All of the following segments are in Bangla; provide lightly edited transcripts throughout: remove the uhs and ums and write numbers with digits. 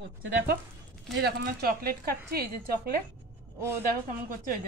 করছে দেখো, এই দেখো আমরা চকলেট খাচ্ছি, এই যে চকলেট, ও দেখো কেমন করছে, ওই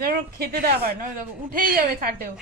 যে খেতে দেওয়া হয় না, ওই দেখো উঠেই যাবে খাটেও,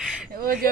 ওই যে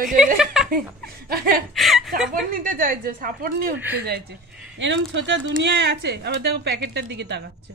সাপোর্ট নিতে চাইছে, সাপোর্ট নিয়ে উঠতে চাইছে। এরকম ছোটা দুনিয়ায় আছে। আবার দেখো প্যাকেটটার দিকে তাকাচ্ছে।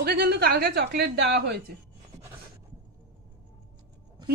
ওকে কিন্তু কালকে চকলেট দেওয়া হয়েছে।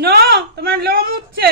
নো, তোমার লোম উঠছে।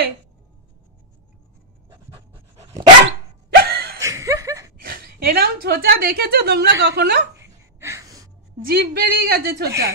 এরকম ছোচা দেখেছো তোমরা কখনো? জিভ বেরিয়ে গেছে ছোচা।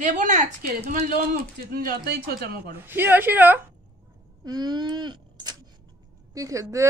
দেবো না আজকে, তোমার লোম উঠছে, তুমি যতই ছোচামো করো। শিরো শিরো কি খেতে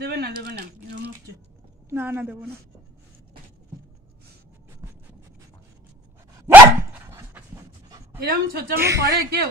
দেবে না, দেবে না, লোম উঠছে। না না দেবো না। এরকম ছোচামো করে কেউ?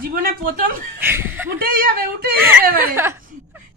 জীবনে প্রথম উঠেই যাবে, উঠেই যাবে, এবারে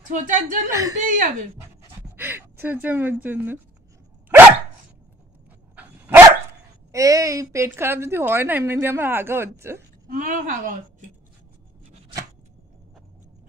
ছোচার জন্য উঠেই যাবে, ছোচামোর জন্য। এই পেট খারাপ যদি হয় না, এমনিতে আমার আগা হচ্ছে। আমারও খাওয়া হচ্ছে।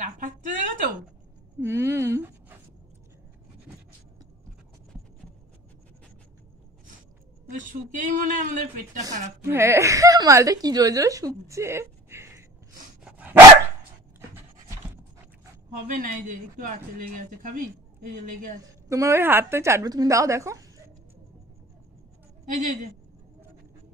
লাফাচ্ছে দেখেছো? শুকেই মনে হয় আমাদের পেটটা খারাপ। হ্যাঁ, মালটা কি জোরে জোরে শুকছে। হবে না, এই যে একটু আছে, লেগে আছে, খাবি? এই যে লেগে আছে। তোমার ওই হাতটা চাটবে, তুমি দাও দেখো। এই যে এই যে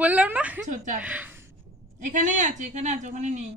বললাম না ছোটা এখানেই আছে, এখানে আছে, ওখানে নেই।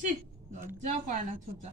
ছি, লজ্জাও করে না ছোটা।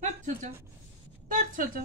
তোর ছোটা, তোর ছোটা।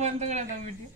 বন্ধ করে দাও ভিডিও।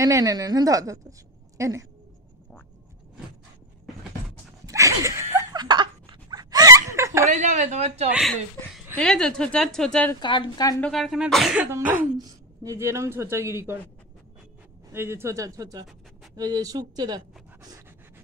এনে এনে এনে ধর ধর এনে। পড়ে যাবে তোমার চকলেট। ঠিক আছে, ছোচার ছোচার কাণ্ড কারখানা দেখেছো তোমরা? এই যে এরকম ছোচাগিরি করে, এই যে ছোচা ছোচা, এই যে শুকছে দেখ।